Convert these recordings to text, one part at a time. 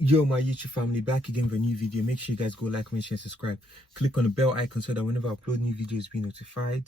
Yo, my YouTube family, back again with a new video. Make sure you guys go like, comment, share, subscribe. Click on the bell icon so that whenever I upload new videos, be notified.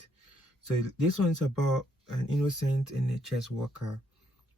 So this one's about an innocent NHS worker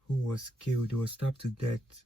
who was killed. He was stabbed to death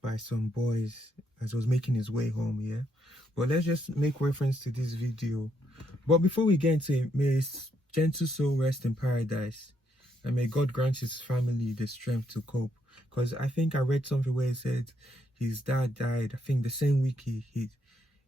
by some boys as he was making his way home. Yeah, but let's just make reference to this video. But before we get into it, may his gentle soul rest in paradise, and may God grant his family the strength to cope. Because I think I read something where it said his dad died. I think the same week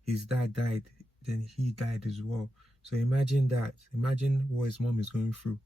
his dad died, then he died as well. So imagine that. Imagine what his mom is going through.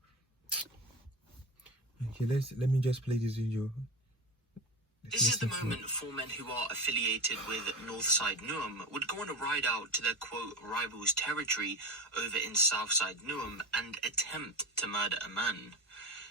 Okay, let me just play this video. This is the moment four men who are affiliated with Northside Newham would go on a ride out to their quote rivals' territory over in Southside Newham and attempt to murder a man.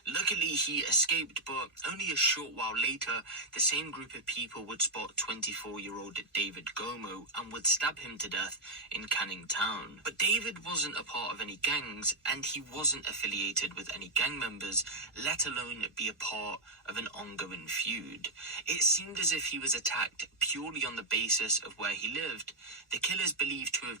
Luckily, he escaped, but only a short while later, the same group of people would spot 24-year-old David Gomo and would stab him to death in Canning Town. But David wasn't a part of any gangs, and he wasn't affiliated with any gang members, let alone be a part of an ongoing feud. It seemed as if he was attacked purely on the basis of where he lived. The killers believed to have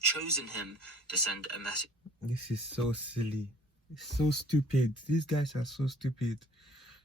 chosen him to send a message. This is so silly. It's so stupid. These guys are so stupid.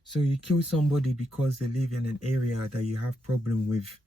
So you kill somebody because they live in an area that you have problem with.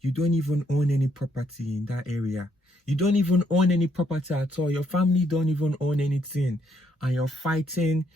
You don't even own any property in that area. You don't even own any property at all. Your family don't even own anything, and you're fighting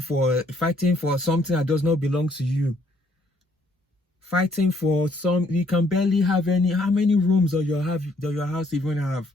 for something that does not belong to you. Fighting for some, you can barely have any. How many rooms does your house even have?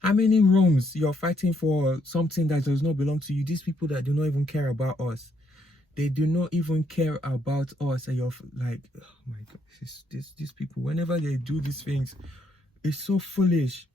How many rooms? You're fighting for something that does not belong to you. These people that do not even care about us, they do not even care about us. And you're like, oh my God, these people, whenever they do these things, it's so foolish.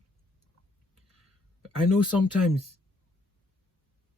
I know sometimes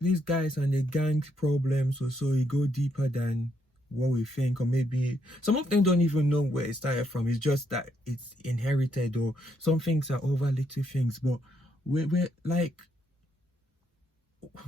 these guys and the gang problems or so, you go deeper than what we think, or maybe some of them don't even know where it started from. It's just that it's inherited, or some things are over little things. But we're like,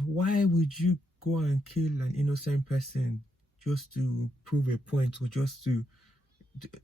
why would you go and kill an innocent person just to prove a point, or just to,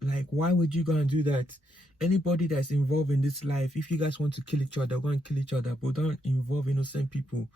like, why would you go and do that? Anybody that's involved in this life, if you guys want to kill each other, go and kill each other, but don't involve innocent people.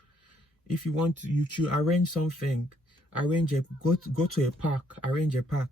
If you want to, you should arrange something. Go to a park, arrange a park,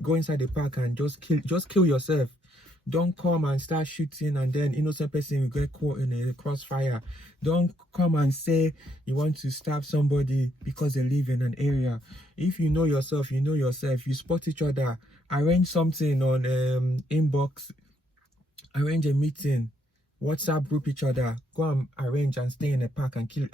go inside the park and just kill yourself. Don't come and start shooting and then innocent person will get caught in a crossfire. Don't come and say you want to stab somebody because they live in an area. If you know yourself, you know yourself. You spot each other, arrange something on inbox, arrange a meeting, WhatsApp group each other, go and arrange and stay in a park and kill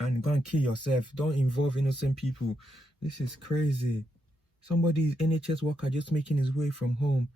and go and kill yourself. Don't involve innocent people. This is crazy. Somebody, NHS worker, just making his way from home.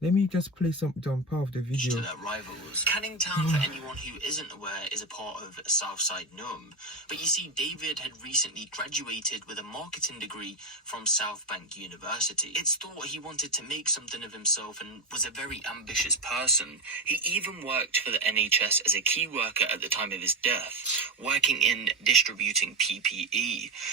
Let me just play some part of the video. To their rivals. Canning Town, for anyone who isn't aware, is a part of Southside Newham. But you see, David had recently graduated with a marketing degree from South Bank University. It's thought he wanted to make something of himself and was a very ambitious person. He even worked for the NHS as a key worker at the time of his death, working in distributing PPE.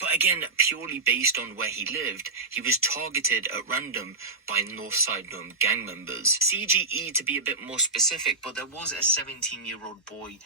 But again, purely based on where he lived, he was targeted at random by Northside Newham gang members. CGE to be a bit more specific, but there was a 17-year-old boy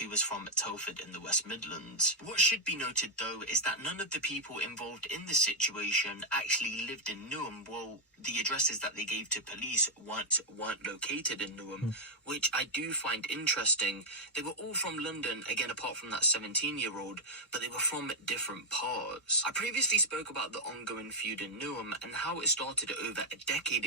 who was from Telford in the West Midlands. What should be noted, though, is that none of the people involved in the situation actually lived in Newham. Well, the addresses that they gave to police weren't located in Newham, which I do find interesting. They were all from London, again, apart from that 17-year-old, but they were from different parts. I previously spoke about the ongoing feud in Newham and how it started over a decade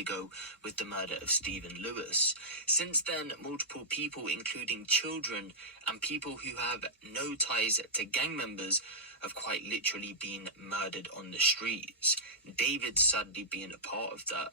ago with the murder of Stephen Lewis. Since then, multiple people, including children and people who have no ties to gang members, have quite literally been murdered on the streets. David sadly being a part of that.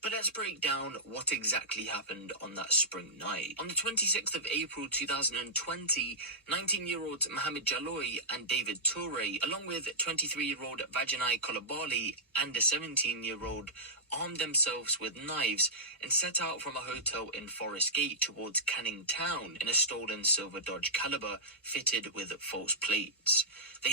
But let's break down what exactly happened on that spring night. On the 26th of April 2020, 19-year-olds Mohamed Jaloy and David Toure, along with 23-year-old Vajinai Kolobali and a 17-year-old, armed themselves with knives and set out from a hotel in Forest Gate towards Canning Town in a stolen silver Dodge Caliber fitted with false plates. They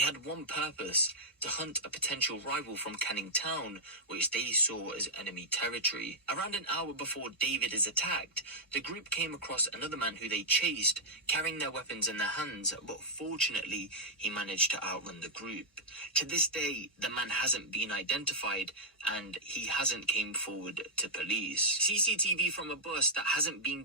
had one purpose: to hunt a potential rival from Canning Town, which they saw as enemy territory. Around an hour before David is attacked, the group came across another man who they chased, carrying their weapons in their hands, but fortunately, he managed to outrun the group. To this day, the man hasn't been identified, and he hasn't came forward to police. CCTV from a bus that hasn't been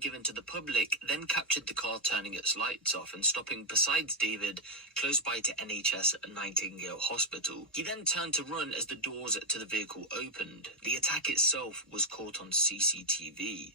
given to the public then captured the car turning its lights off and stopping beside David, close by to NHS Nightingale Hospital. He then turned to run as the doors to the vehicle opened. The attack itself was caught on CCTV.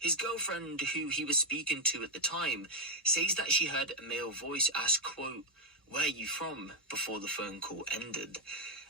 His girlfriend, who he was speaking to at the time, says that she heard a male voice ask, quote, "Where are you from?" before the phone call ended.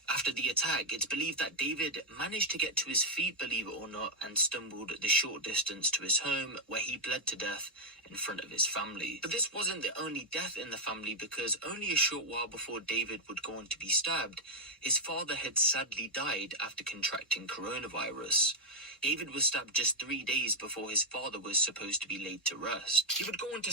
After the attack, it's believed that David managed to get to his feet, believe it or not, and stumbled the short distance to his home, where he bled to death in front of his family. But this wasn't the only death in the family, because only a short while before David would go on to be stabbed, his father had sadly died after contracting coronavirus. David was stabbed just 3 days before his father was supposed to be laid to rest. He would go on to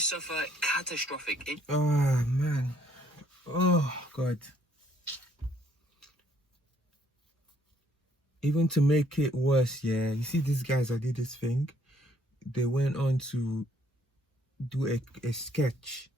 suffer catastrophic injuries. Oh, man. Oh, God. Even to make it worse, yeah, you see these guys that did this thing, they went on to do a sketch.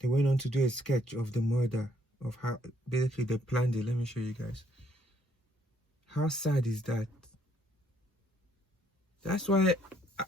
They went on to do a sketch of the murder, of how basically they planned it. Let me show you guys. How sad is that? That's why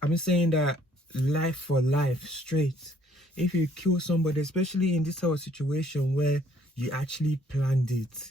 I'm saying that life for life, straight. If you kill somebody, especially in this type of situation where you actually planned it,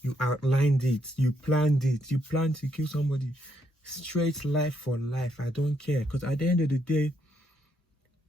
you outlined it, you planned it, you planned to kill somebody, straight life for life. I don't care, because at the end of the day,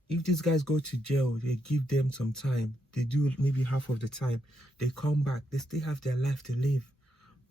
if these guys go to jail, they give them some time, they do maybe half of the time, they come back, they still have their life to live.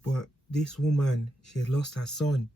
But this woman, she has lost her son.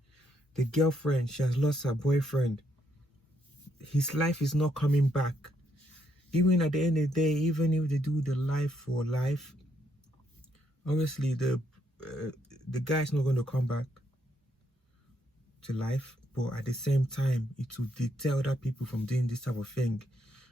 The girlfriend, she has lost her boyfriend. His life is not coming back. Even at the end of the day, even if they do the life for life, obviously the guy's not going to come back to life, but at the same time, it will deter other people from doing this type of thing.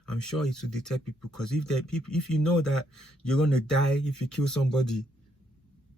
I'm sure it will deter people, because if you know that you're going to die if you kill somebody,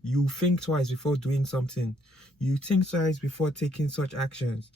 you think twice before doing something. You think twice before taking such actions.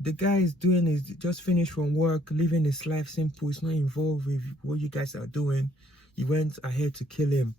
The guy is doing is just finished from work, living his life simple. It's not involved with what you guys are doing. You went ahead to kill him.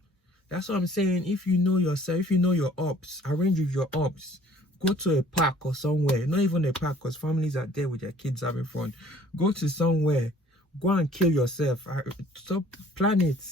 That's what I'm saying. If you know yourself, if you know your ops, arrange with your ops. Go to a park or somewhere. Not even a park, because families are there with their kids having fun. Go to somewhere. Go and kill yourself. Stop, plan it.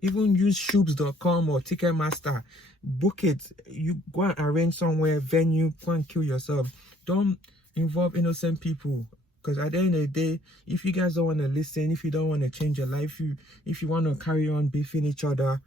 Even use shoops.com or Ticketmaster. Book it. You go and arrange somewhere, venue, go and kill yourself. Don't involve innocent people. Because at the end of the day, if you guys don't want to listen, if you don't want to change your life, if you want to carry on beefing each other,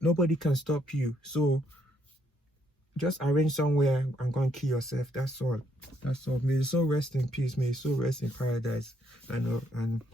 nobody can stop you. So just arrange somewhere and go and kill yourself. That's all. That's all. May his soul rest in peace. May his soul rest in paradise. And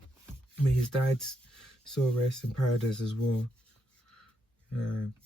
may his dad's soul rest in paradise as well.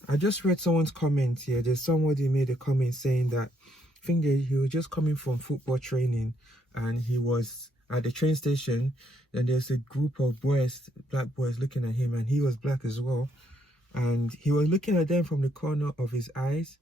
I just read someone's comment here. There's somebody made a comment saying that I think that he was just coming from football training, and he was at the train station, and there's a group of boys, black boys, looking at him, and he was black as well. And he was looking at them from the corner of his eyes,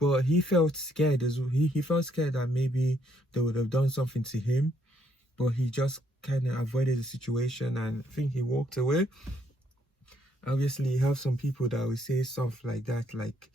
but he felt scared as well. He felt scared that maybe they would have done something to him, but he just kind of avoided the situation, and I think he walked away. Obviously, you have some people that will say stuff like that, like,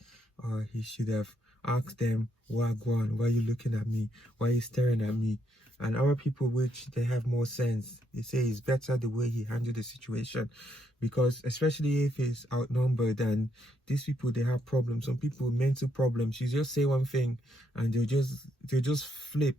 he should have asked them, Wagwan, why are you looking at me? Why are you staring at me? And other people, which they have more sense, they say it's better the way he handled the situation, because especially if he's outnumbered and these people, they have problems. Some people with mental problems, you just say one thing and they'll just flip.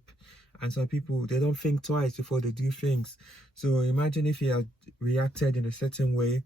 And some people, they don't think twice before they do things. So imagine if he had reacted in a certain way,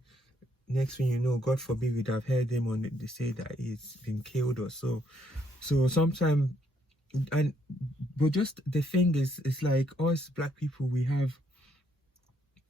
next thing you know, God forbid, we'd have heard him on they say that he's been killed or so. So sometimes, but just the thing is, it's like us black people,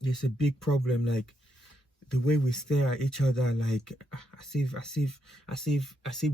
there's a big problem. Like, the way we stare at each other, like as if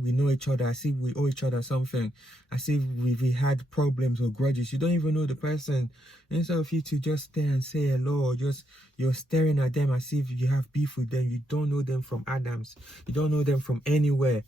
we know each other, as if we owe each other something, as if we had problems or grudges. You don't even know the person. Instead of you to just stare and say hello, or just you're staring at them as if you have beef with them. You don't know them from Adams. You don't know them from anywhere.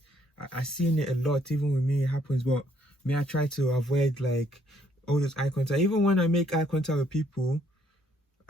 I've seen it a lot. Even with me, it happens. But me, I try to avoid like all this eye contact. Even when I make eye contact with people,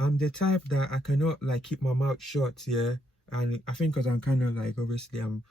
I'm the type that I cannot like keep my mouth shut, yeah. And I think because I'm kind of like, obviously I'm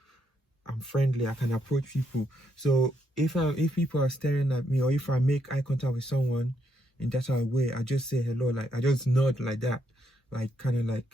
friendly, I can approach people. So if people are staring at me, or if I make eye contact with someone in that sort of way, I just say hello, like I just nod like that, like kind of like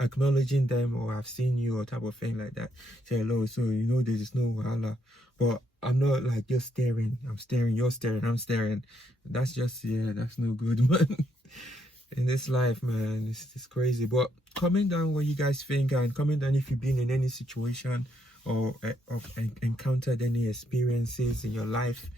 acknowledging them, or I've seen you, or type of thing like that. Say hello, so you know there's no wahala. But I'm not like just staring. I'm staring, you're staring, I'm staring. That's just, yeah, that's no good, man. In this life, man, it's crazy. But comment down what you guys think, and comment down if you've been in any situation or encountered any experiences in your life.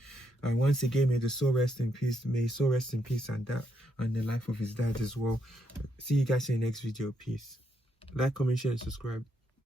And once again, may the soul rest in peace. May his soul rest in peace, and that and the life of his dad as well. See you guys in the next video. Peace. Like, comment, share, and subscribe.